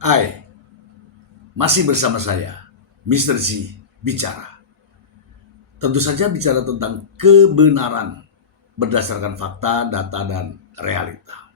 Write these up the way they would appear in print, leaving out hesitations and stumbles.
Hai, masih bersama saya, Mr. Z bicara. Tentu saja bicara tentang kebenaran berdasarkan fakta, data, dan realita.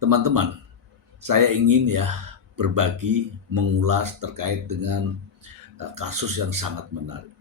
Teman-teman, saya ingin berbagi, mengulas terkait dengan kasus yang sangat menarik.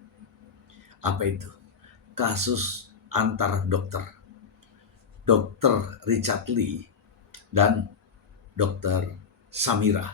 Apa itu? Kasus antar dokter. Dokter Richard Lee dan dokter Samira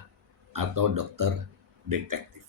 atau dokter detektif.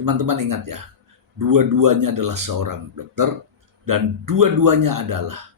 Teman-teman ingat ya, dua-duanya adalah seorang dokter dan dua-duanya adalah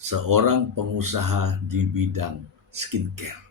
seorang pengusaha di bidang skincare.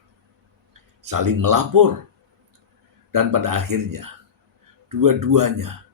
Saling melapor dan pada akhirnya dua-duanya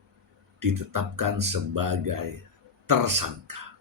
ditetapkan sebagai tersangka.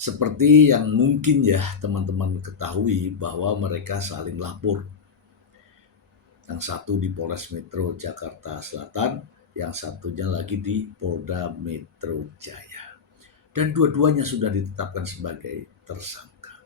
Seperti yang mungkin teman-teman ketahui bahwa mereka saling lapor. Yang satu di Polres Metro Jakarta Selatan, yang satunya lagi di Polda Metro Jaya. Dan dua-duanya sudah ditetapkan sebagai tersangka.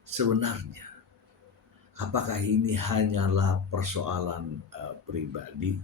Sebenarnya, apakah ini hanyalah persoalan pribadi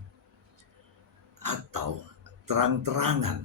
atau terang-terangan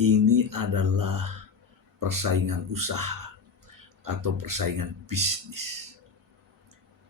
ini adalah persaingan usaha atau persaingan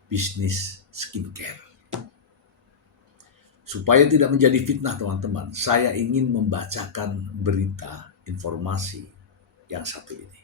bisnis skincare? Supaya tidak menjadi fitnah teman-teman, saya ingin membacakan berita informasi yang satu ini.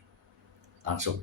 Langsung.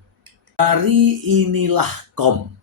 Hari inilah.com.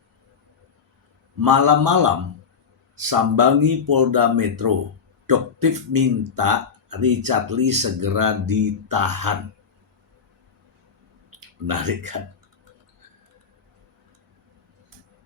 Malam-malam sambangi Polda Metro. Doktif minta Richard Lee segera ditahan. Menarik kan?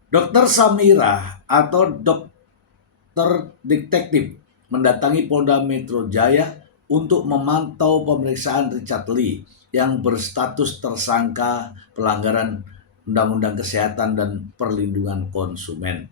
Dokter Samira atau dokter detektif mendatangi Polda Metro Jaya untuk memantau pemeriksaan Richard Lee yang berstatus tersangka pelanggaran Undang-Undang Kesehatan dan Perlindungan Konsumen.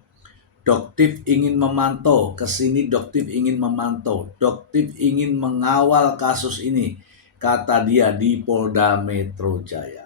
Doktif ingin memantau, Doktif ingin memantau, Doktif ingin mengawal kasus ini, kata dia di Polda Metro Jaya.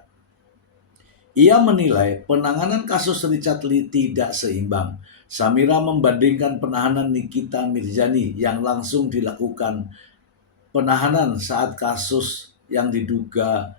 Ia menilai penanganan kasus Richard Lee tidak seimbang. Samira membandingkan penahanan Nikita Mirzani yang langsung dilakukan penahanan saat kasus yang diduga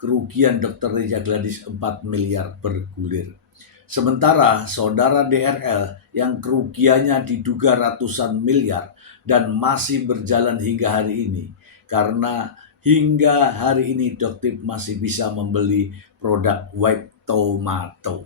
kerugian Dr. Reza Gladys 4 miliar bergulir. Sementara saudara DRL yang kerugiannya diduga ratusan miliar dan masih berjalan hingga hari ini. Karena hingga hari ini Doktif masih bisa membeli produk white tomato.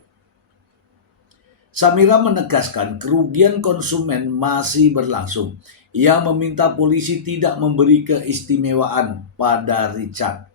Samira menegaskan kerugian konsumen masih berlangsung. Ia meminta polisi tidak memberi keistimewaan pada Richard.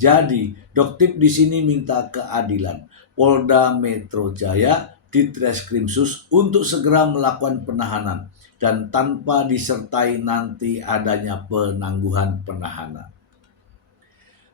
Jadi, Doktif di sini minta keadilan. Polda Metro Jaya Ditreskrimsus untuk segera melakukan penahanan dan tanpa disertai nanti adanya penangguhan penahanan.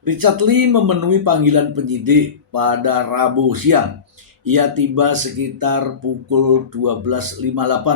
Richard Lee memenuhi panggilan penyidik pada Rabu siang. Ia tiba sekitar pukul 12.58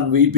WIB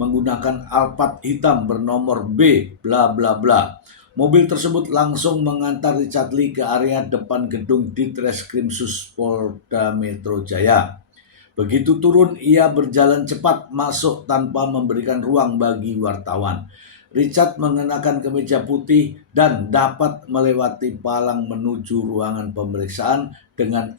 menggunakan Alphard hitam bernomor B bla bla bla. Mobil tersebut langsung mengantar Richard Lee ke area depan gedung Ditreskrimsus Polda Metro Jaya. Begitu turun, ia berjalan cepat masuk tanpa memberikan ruang bagi wartawan. Richard mengenakan kemeja putih dan dapat melewati palang menuju ruangan pemeriksaan dengan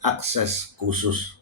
akses khusus.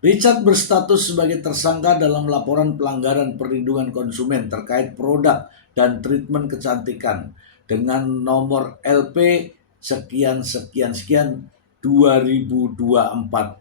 Richard berstatus sebagai tersangka dalam laporan pelanggaran perlindungan konsumen terkait produk dan treatment kecantikan dengan nomor LP sekian 2024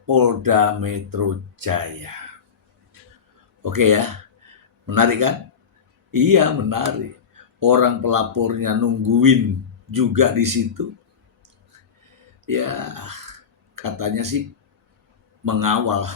Polda Metro Jaya. Oke ya, menarik kan? Iya, menarik. Orang pelapornya nungguin juga di situ. Ya, katanya sih mengawal.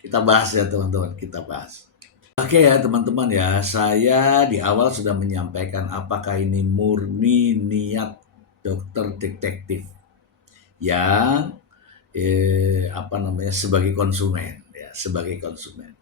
Kita bahas ya teman-teman, kita bahas. Oke ya teman-teman ya, saya di awal sudah menyampaikan apakah ini murni niat dokter detektif yang sebagai konsumen ya, sebagai konsumen.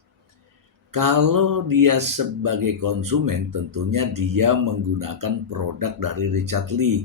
Kalau dia sebagai konsumen, tentunya dia menggunakan produk dari Richard Lee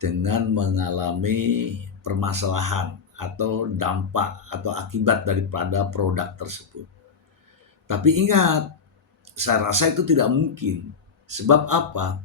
dengan mengalami permasalahan atau dampak atau akibat daripada produk tersebut. Tapi ingat, saya rasa itu tidak mungkin. Sebab apa?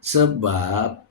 Sebab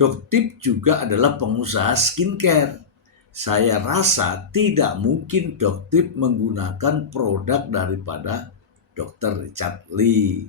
Doktip juga adalah pengusaha skincare. Saya rasa tidak mungkin Doktip menggunakan produk daripada Dr. Richard Lee.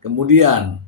Kemudian,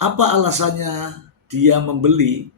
apa alasannya dia membeli?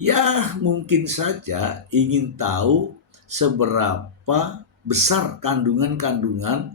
Ya, mungkin saja ingin tahu seberapa besar kandungan-kandungan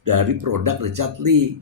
dari produk Richard Lee.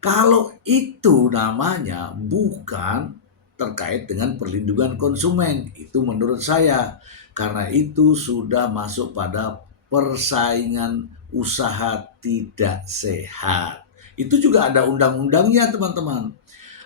Kalau itu namanya bukan terkait dengan perlindungan konsumen, itu menurut saya, karena itu sudah masuk pada persaingan usaha tidak sehat. Itu juga ada undang-undangnya, teman-teman.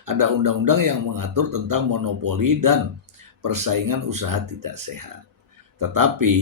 Ada undang-undang yang mengatur tentang monopoli dan persaingan usaha tidak sehat. Tetapi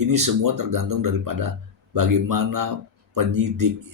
ini semua tergantung daripada bagaimana penyidik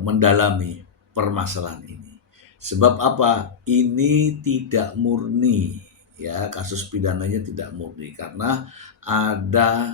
mendalami permasalahan ini. Sebab apa? Ini tidak murni, ya, kasus pidananya tidak murni karena ada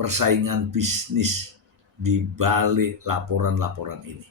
persaingan bisnis di balik laporan-laporan ini.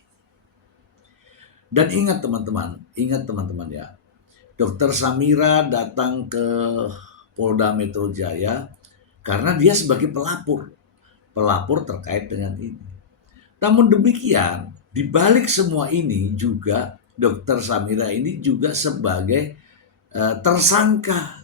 Dan ingat teman-teman ya, Dr. Samira datang ke Polda Metro Jaya karena dia sebagai pelapor terkait dengan ini. Namun demikian, di balik semua ini juga Dr. Samira ini juga sebagai tersangka.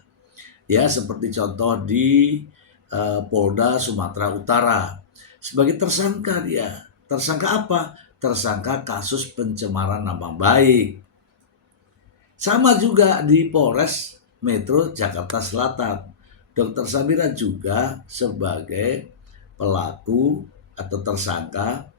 Ya, seperti contoh di Polda Sumatera Utara. Sebagai tersangka dia. Tersangka apa? Tersangka kasus pencemaran nama baik. Sama juga di Polres Metro Jakarta Selatan. Dr. Samira juga sebagai pelaku atau tersangka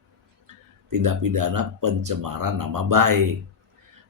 tindak pidana pencemaran nama baik.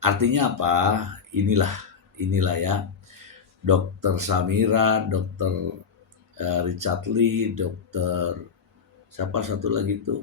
Artinya apa? Inilah ya. Dr. Samira, Dr. Richard Lee, Dr. siapa satu lagi itu?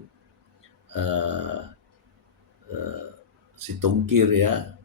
Si Tungkir ya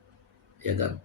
kan?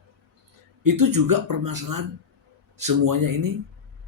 Itu juga permasalahan semuanya ini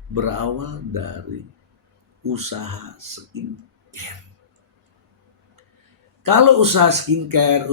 berawal dari usaha skincare. Kalau usaha skincare,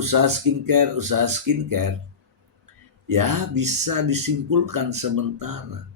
ya bisa disimpulkan sementara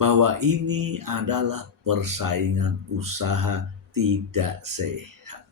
bahwa ini adalah persaingan usaha tidak sehat.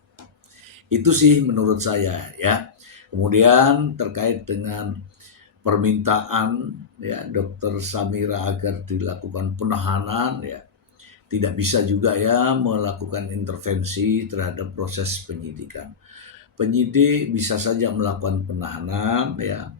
Itu sih menurut saya ya. Kemudian terkait dengan permintaan ya Dr. Samira agar dilakukan penahanan ya, tidak bisa juga ya melakukan intervensi terhadap proses penyidikan. Penyidik bisa saja melakukan penahanan ya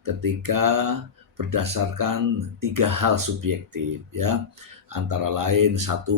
ketika berdasarkan 3 hal subjektif ya, antara lain 1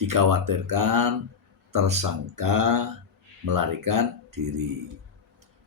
dikhawatirkan tersangka melarikan diri,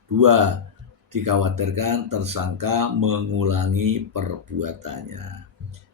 2 dikhawatirkan tersangka mengulangi perbuatannya,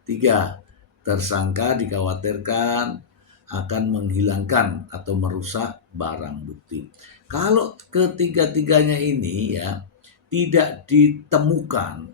3 tersangka dikhawatirkan akan menghilangkan atau merusak barang bukti. Kalau ketiga-tiganya ini ya tidak ditemukan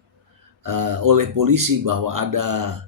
oleh polisi bahwa ada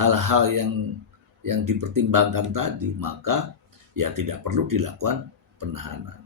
hal-hal yang dipertimbangkan tadi, maka ya tidak perlu dilakukan penahanan.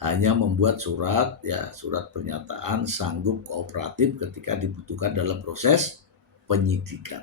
Hanya membuat surat pernyataan sanggup kooperatif ketika dibutuhkan dalam proses penyidikan.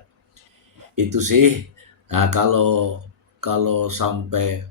Itu sih. Nah, kalau sampai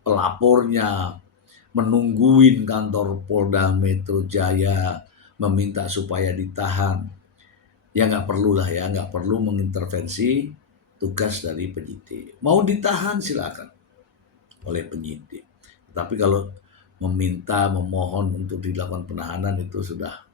pelapornya menungguin kantor Polda Metro Jaya meminta supaya ditahan, ya nggak perlu mengintervensi tugas dari penyidik. Mau ditahan silakan oleh penyidik. Tapi kalau memohon untuk dilakukan penahanan itu sudah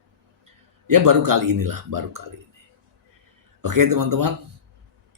ya baru kali ini. Oke teman-teman,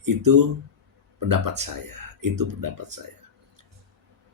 itu pendapat saya.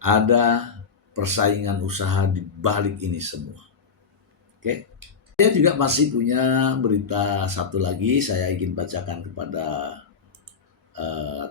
Ada persaingan usaha di balik ini semua. Oke. Saya juga masih punya berita satu lagi, saya ingin bacakan kepada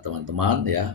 teman-teman ya,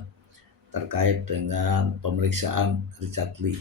terkait dengan pemeriksaan Richard Lee.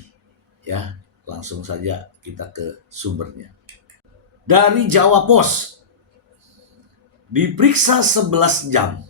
Ya, langsung saja kita ke sumbernya. Dari Jawa Pos. Diperiksa 11 jam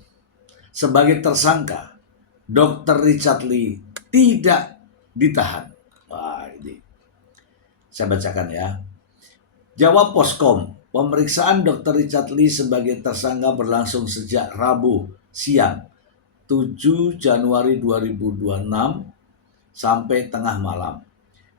sebagai tersangka, Dr. Richard Lee tidak ditahan. Wah, ini saya bacakan ya. Jawab Poskom, pemeriksaan Dr. Richard Lee sebagai tersangka berlangsung sejak Rabu siang 7 Januari 2026 sampai tengah malam.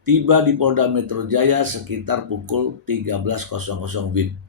Tiba di Polda Metro Jaya sekitar pukul 13.00 WIB.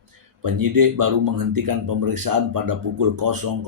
Penyidik baru menghentikan pemeriksaan pada pukul 00.00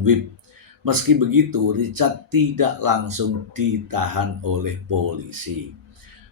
WIB. Meski begitu, Richard tidak langsung ditahan oleh polisi.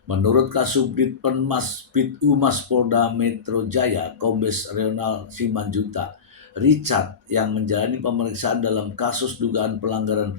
Menurut Kasubdit Penmas Bid Humas Polda Metro Jaya, Kombes Ronald Simanjuntak, Richard yang menjalani pemeriksaan dalam kasus dugaan pelanggaran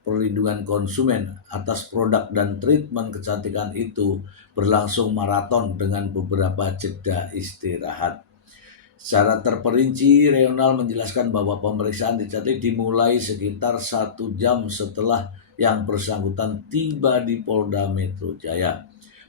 perlindungan konsumen atas produk dan treatment kecantikan itu berlangsung maraton dengan beberapa jeda istirahat. Secara terperinci, Ronald menjelaskan bahwa pemeriksaan Richard Lee dimulai sekitar 1 jam setelah yang bersangkutan tiba di Polda Metro Jaya.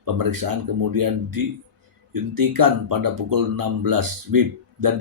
Pemeriksaan kemudian dihentikan pada pukul 16 WIB dan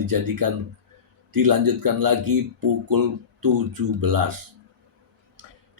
dilanjutkan lagi pukul 17.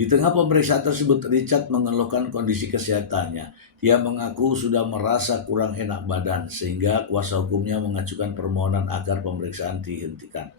Di tengah pemeriksaan tersebut, Richard mengeluhkan kondisi kesehatannya. Dia mengaku sudah merasa kurang enak badan sehingga kuasa hukumnya mengajukan permohonan agar pemeriksaan dihentikan.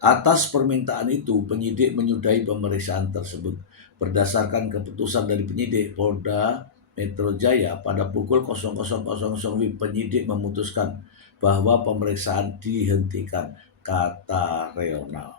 Atas permintaan itu, penyidik menyudahi pemeriksaan tersebut. Berdasarkan keputusan dari penyidik Polda Metro Jaya pada pukul 00.00 WIB, penyidik memutuskan bahwa pemeriksaan dihentikan, kata Ronald.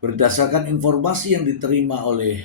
Berdasarkan informasi yang diterima oleh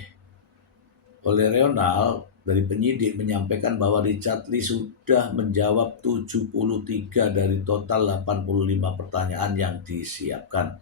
Ronald dari penyidik menyampaikan bahwa Richard Lee sudah menjawab 73 dari total 85 pertanyaan yang disiapkan.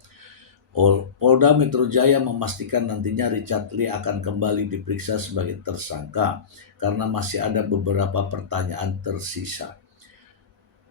Polda Metro Jaya memastikan nantinya Richard Lee akan kembali diperiksa sebagai tersangka karena masih ada beberapa pertanyaan tersisa.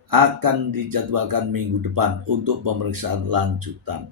Akan dijadwalkan minggu depan untuk pemeriksaan lanjutan.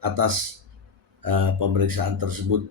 Atas pemeriksaan tersebut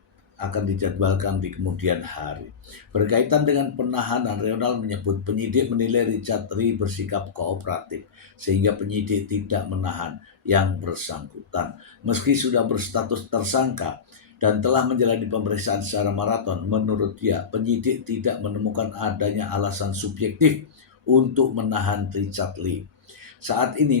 akan dijadwalkan di kemudian hari. Berkaitan dengan penahanan, Ronald menyebut penyidik menilai Richard Lee bersikap kooperatif sehingga penyidik tidak menahan yang bersangkutan. Meski sudah berstatus tersangka dan telah menjalani pemeriksaan secara maraton, menurut dia penyidik tidak menemukan adanya alasan subjektif untuk menahan Richard Lee. Saat ini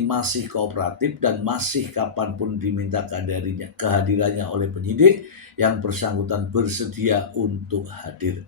masih kooperatif dan masih kapanpun diminta kehadirannya oleh penyidik, yang bersangkutan bersedia untuk hadir.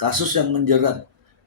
Kasus yang menjerat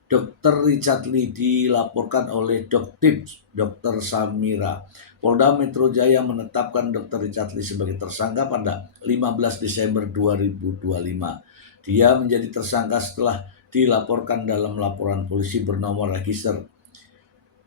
Dr. Richard Lee dilaporkan oleh Dr. Samira. Polda Metro Jaya menetapkan Dr. Richard Lee sebagai tersangka pada 15 Desember 2025. Dia menjadi tersangka setelah dilaporkan dalam laporan polisi bernomor register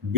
B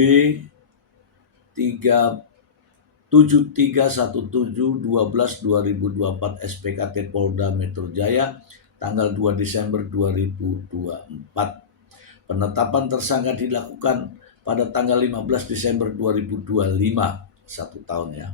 7317/12/2024 SPKT Polda Metro Jaya tanggal 2 Desember 2024. Penetapan tersangka dilakukan pada tanggal 15 Desember 2025, 1 tahun ya.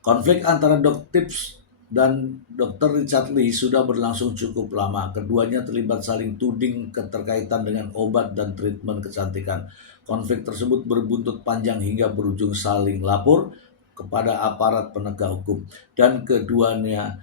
Konflik antara Doktips dan Dr. Richard Lee sudah berlangsung cukup lama. Keduanya terlibat saling tuding keterkaitan dengan obat dan treatment kecantikan. Konflik tersebut berbuntut panjang hingga berujung saling lapor kepada aparat penegak hukum dan keduanya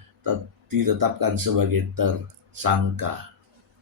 ditetapkan sebagai tersangka.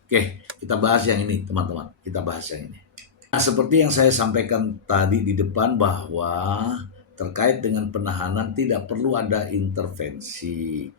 Oke, kita bahas yang ini teman-teman. Kita bahas yang ini. Nah, seperti yang saya sampaikan tadi di depan bahwa terkait dengan penahanan tidak perlu ada intervensi.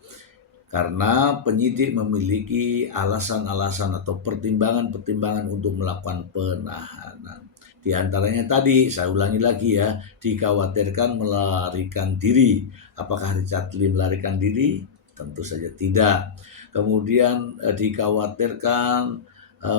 Karena penyidik memiliki alasan-alasan atau pertimbangan-pertimbangan untuk melakukan penahanan. Di antaranya tadi, saya ulangi lagi ya, dikhawatirkan melarikan diri. Apakah Richard Lee melarikan diri? Tentu saja tidak. Kemudian dikhawatirkan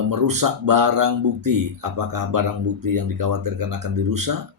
merusak barang bukti. Apakah barang bukti yang dikhawatirkan akan dirusak?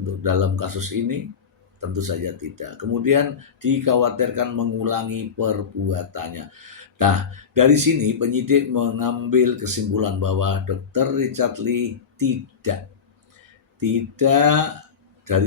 Untuk dalam kasus ini? Tentu saja tidak. Kemudian dikhawatirkan mengulangi perbuatannya. Nah, dari sini penyidik mengambil kesimpulan bahwa Dr. Richard Lee tidak dari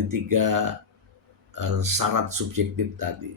3 syarat subjektif tadi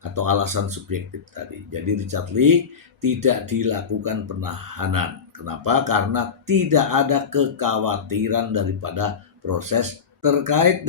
atau alasan subjektif tadi. Jadi Richard Lee tidak dilakukan penahanan. Kenapa? Karena tidak ada kekhawatiran daripada proses terkait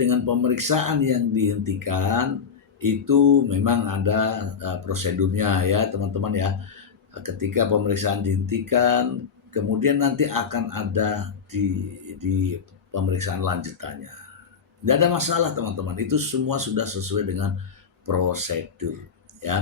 dengan pemeriksaan yang dihentikan itu memang ada prosedurnya ya teman-teman ya. Ketika pemeriksaan dihentikan, kemudian nanti akan ada di pemeriksaan lanjutannya. Tidak ada masalah teman-teman, itu semua sudah sesuai dengan prosedur ya.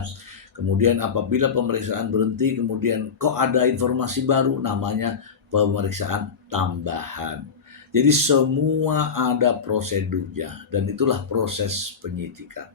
Kemudian apabila pemeriksaan berhenti, kemudian kok ada informasi baru, namanya pemeriksaan tambahan. Jadi semua ada prosedurnya dan itulah proses penyidikan.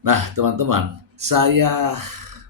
Nah, teman-teman, saya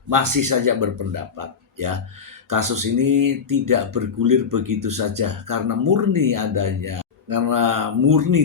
masih saja berpendapat ya, kasus ini tidak bergulir begitu saja karena murni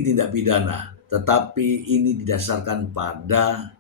tindak pidana, tetapi ini didasarkan pada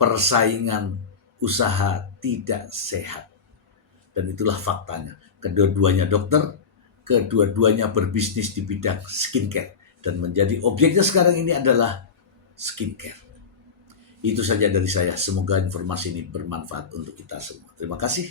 persaingan usaha tidak sehat. Dan itulah faktanya. Kedua-duanya dokter, kedua-duanya berbisnis di bidang skincare. Dan menjadi objeknya sekarang ini adalah skincare. Itu saja dari saya. Semoga informasi ini bermanfaat untuk kita semua. Terima kasih.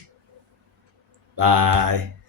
Bye.